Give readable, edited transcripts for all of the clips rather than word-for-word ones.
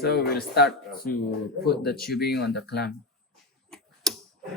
So we'll start to put the tubing on the clamp.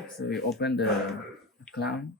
So we open the clamp,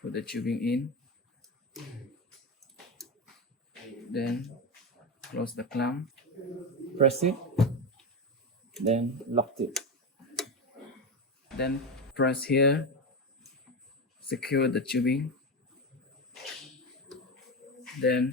put the tubing in, then close the clamp, press it, then lock it. Then press here, secure the tubing, then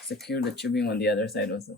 secure the tubing on the other side also.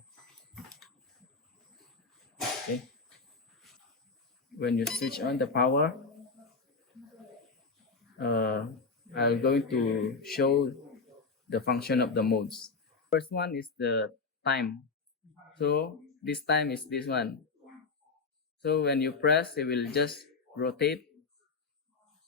Okay. When you switch on the power, I'm going to show the function of the modes. First one is the time. So this time is this one. So when you press, it will just rotate.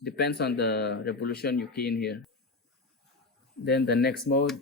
Depends on the revolution you key in here. Then the next mode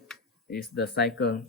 is the cycle.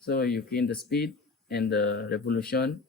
So you key in the speed and the revolution.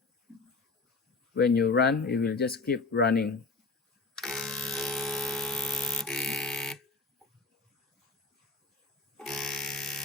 When you run, it will just keep running.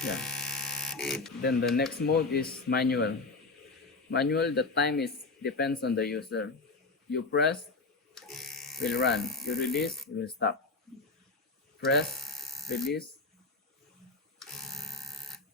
Yeah. Then the next mode is manual. Manual, the time is depends on the user. You press, will run. You release, it will stop. Press, release.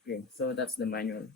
Okay, so that's the manual.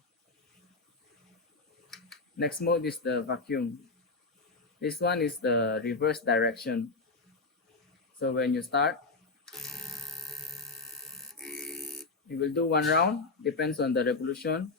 Next mode is the vacuum. This one is the reverse direction. So when you start, you will do one round, depends on the revolution,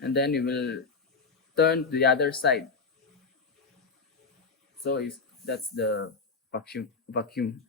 and then you will turn to the other side. So that's the vacuum.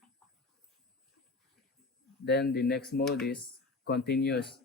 Then the next mode is continuous.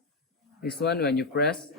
This one, when you press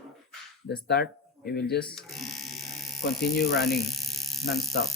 the start, it will just continue running non-stop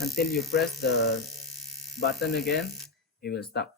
until you press the button again. It will stop.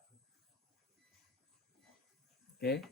Okay.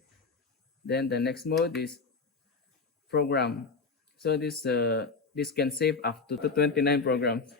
Then the next mode is program. So this can save up to 29 programs.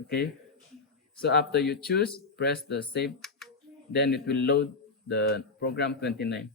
Okay. So after you choose, press the save, then it will load the program 29.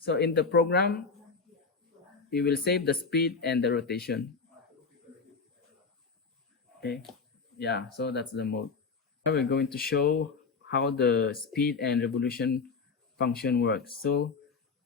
So in the program, it will save the speed and the rotation. Okay. Yeah, so that's the mode. Now we're going to show how the speed and revolution function works. So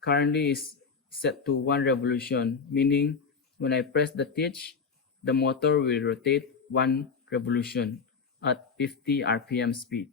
currently is set to 1 revolution, meaning when I press the titch, the motor will rotate 1 revolution at 50 RPM speed.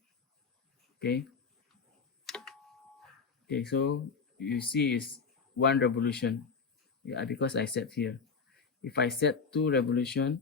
Okay. Okay, so you see is 1 revolution. Yeah, because I set here. If I set 2 revolution,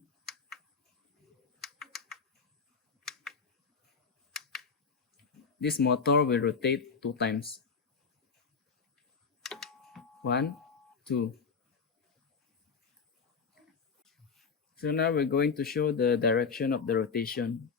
this motor will rotate 2 times. 1, 2. So now we're going to show the direction of the rotation.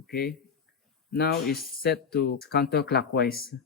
Okay. Now it's set to counterclockwise.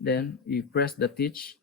Then you press the titch.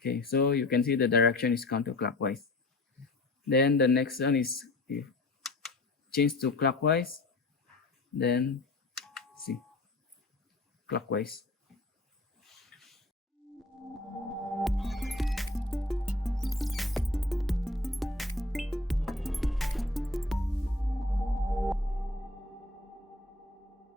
Okay, so you can see the direction is counterclockwise. Then the next one is change to clockwise. Then see clockwise.